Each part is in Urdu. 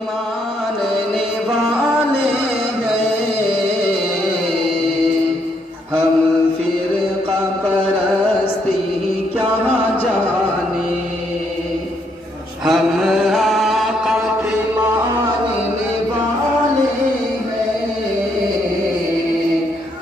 ماننے والے ہیں ہم فرقہ پرستی کیا جانے، ہم آقا کے ماننے والے ہیں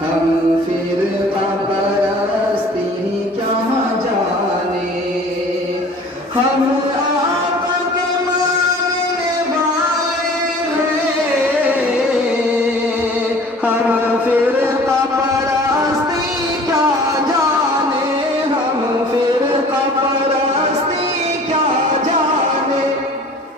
ہم فرقہ پرستی کیا جانے، ہم فرقہ پرستی کیا جانے، ہم فرقہ پرستی کیا جانے،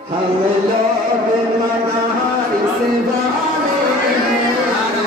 ہم لوگ مدارس والے ہیں، ہم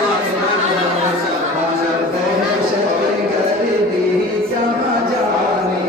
دہشت گردی کیا جانے،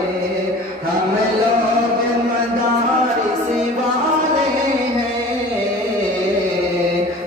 ہم لوگ مدارس والے ہیں،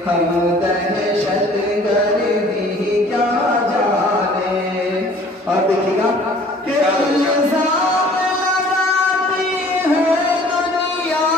ہم دہشت گردی کیا جانے۔ اور دیکھیے گا کہ الزام لگاتی ہے دنیا،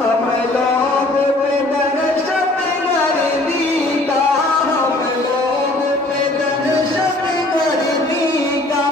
ہم لوگ پہ دہشت گردی کا، ہم لوگ پہ دہشت گردی کا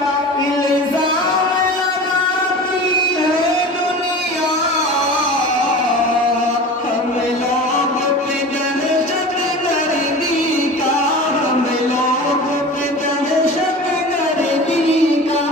الزام لگاتی ہے دنیا، ہم لوگ پہ دہشت گردی کا، ہم لوگ پہ دہشت گردی کا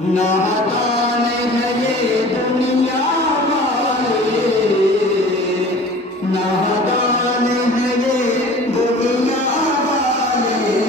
نادان ہے یہ دنیا والے، نادان ہے یہ دنیا والے،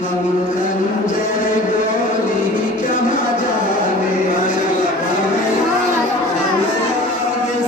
ہم خنجر گولی کیا جانے، ہم لوگ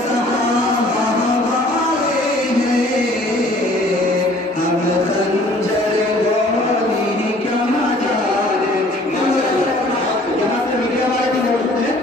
صحابہ والے ہیں، ہم خنجر گولی کیا جانے۔ یہاں سے میڈیا والے بھی موجود ہیں،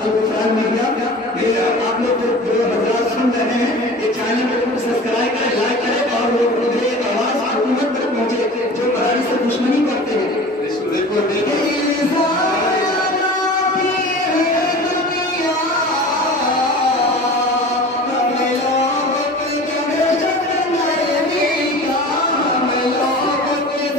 الگفران میڈیا، یہ آپ لوگ جو حضرات سن رہے ہیں یہ چینل کو سبسکرائب کریں، لائک کریں اور مجھے آواز حکومت تک پہنچے جو مدارس سے دشمنی کرتے ہیں۔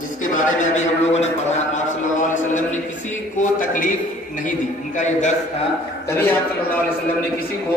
جس کے بارے میں ابھی ہم لوگوں نے پڑھا، آپ صلی اللہ علیہ وسلم نے کسی کو تکلیف نہیں دی، ان کا یہ درس تھا، تبھی آپ صلی اللہ علیہ وسلم نے کسی کو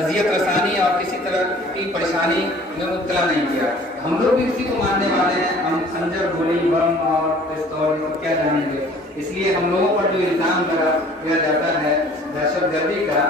اذیت رسانی اور کسی طرح کی پریشانی میں مبتلا نہیں کیا۔ ہم لوگ بھی اسی کو ماننے والے ہیں، ہم خنجر گولی بم اور پستول کیا جانیں گے، اس لیے ہم لوگوں پر جو الزام لگایا جاتا ہے دہشت گردی کا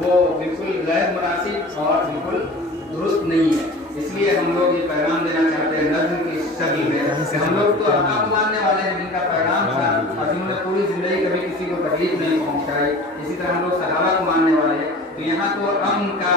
وہ بالکل غیر مناسب اور بالکل درست نہیں ہے۔ اس لیے ہم لوگ یہ پیغام دینا چاہتے ہیں نظم کی شکل میں کہ ہم لوگ تو اللہ کو ماننے والے ہیں، جن کا پیغام تھا اور جنہوں نے پوری زندگی کبھی کسی کو تکلیف نہیں پہنچائی، اسی طرح ہم لوگ صحابہ کو ماننے والے ہیں۔ تو یہاں تو امن کا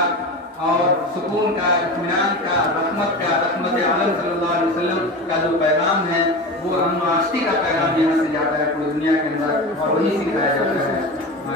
اور سکون کا، اطمینان کا، رحمت عالم صلی اللہ علیہ وسلم کا جو پیغام ہے وہ امن و آشتی کا پیغام یہاں سے جاتا ہے پوری دنیا کے اندر اور وہی سکھایا جاتا ہے۔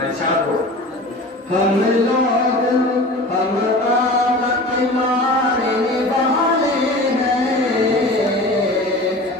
ارشاد ہو ہم لوگ ہم آقا کے ماننے والے ہیں،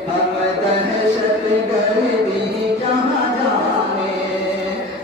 ہم دہشت گردی کہاں جانے،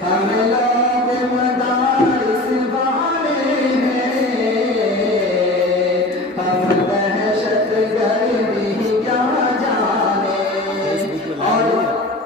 ہم لوگ مدارس والے ہیں، ہم دہشت گردی کہاں جانے۔ اور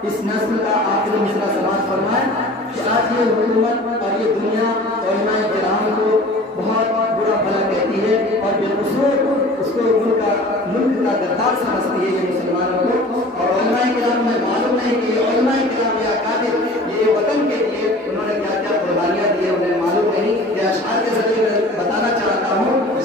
اس نسل کا آخری مصرع سماعت فرمائیں کہ آج یہ حکومت اور یہ دنیا علماء کرام کو بہت برا بھلا کہتی ہے اور بالخصوص اس کو ملک کا غدار سمجھتی ہے یہ مسلمانوں کو، اور علماء کرام میں معلوم ہے کہ علماء کرام یا قادر یہ وطن کے لیے انہوں نے کیا کیا قربانیاں دی ہے انہیں معلوم نہیں۔ یہ اشعار کے ذریعے بتانا چاہتا ہوں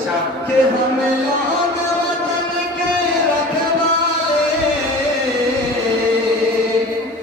کہ ہم لوگ وطن کے رکھوالے،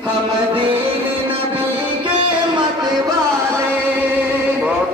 ہم دین نبی کے متوالے،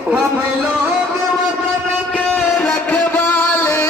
ہم لوگ وطن کے رکھوالے،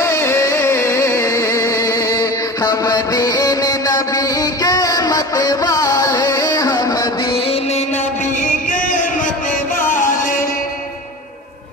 ہم دین نبی کے متوالے، ہم دین نبی کے متوالے،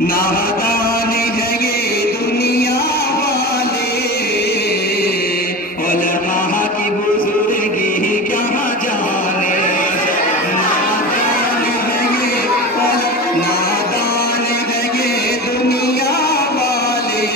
نادان ہے یہ دنیا والے، علماء کی بزرگی کیا جانے، نادان ہے یہ دنیا والے،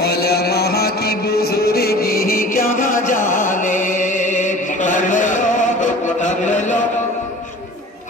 علماء کی بزرگی کیا جانے،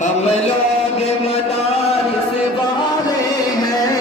ہم لوگ مدارس والے ہیں،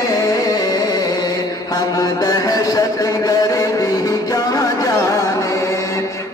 ہم دہشت گردی کیا جانے۔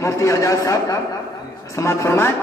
مفتی اعجاز صاحب سماعت فرمائیں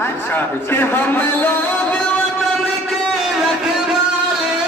کہ ہم لوگ وطن کے رکھوالے،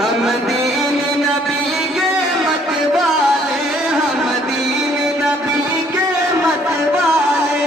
ہم دین نبی کے متوالے، ہم دین نبی کے متوالے،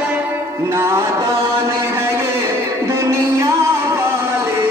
نادان ہے یہ دنیا والے،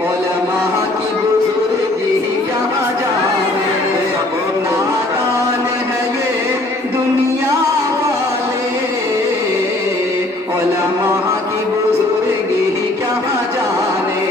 علماء کی بزرگی کیا جانے، نادان ہے یہ دنیا والے، علماء کی بزرگی کیا جانے،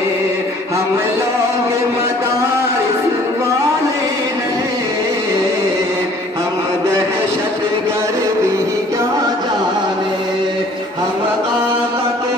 ہم لوگ مدارس والے ہیں، ہم دہشت گردی کیا جانے، ہم آقا کے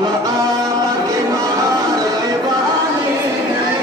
ماننے والے ہیں،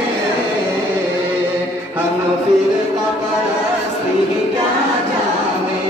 ہم فرقہ پرستی کیا جانے،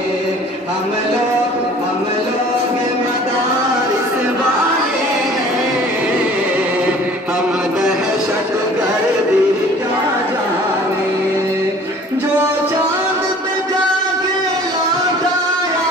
ہم لوگ مدارس والے ہیں، ہم دہشت گردی کیا جانے، جو چاند پہ جا کے لوٹ آیا،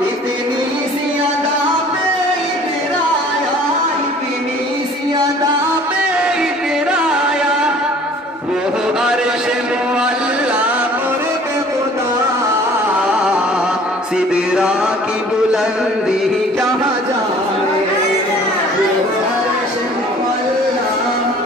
اتنی سی ادا پہ اترایا، اتنی سی ادا پہ اترایا، وہ عرش معلا قرب خدا، سدرا کی بلندی کہاں جانے، وہ عرش معلا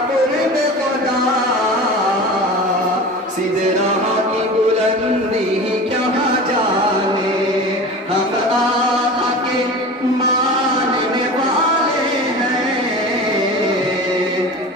قرب خدا، سدرا کی بلندی کہاں جانے، ہم آقا کے ماننے والے ہیں،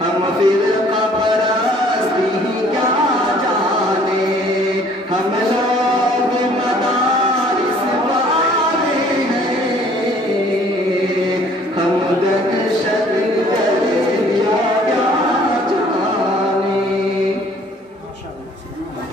ہم فرقہ پرستی کیا جانے، ہم لوگ مدارس والے ہیں، ہم دہشت گردی کیا جانے۔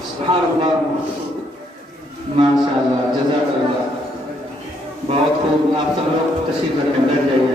سبحان اللہ، ماشاء اللہ، جزاک اللہ، بہت خوب۔ آپ سب لوگ تشریف رکھیں، بیٹھ جائیے۔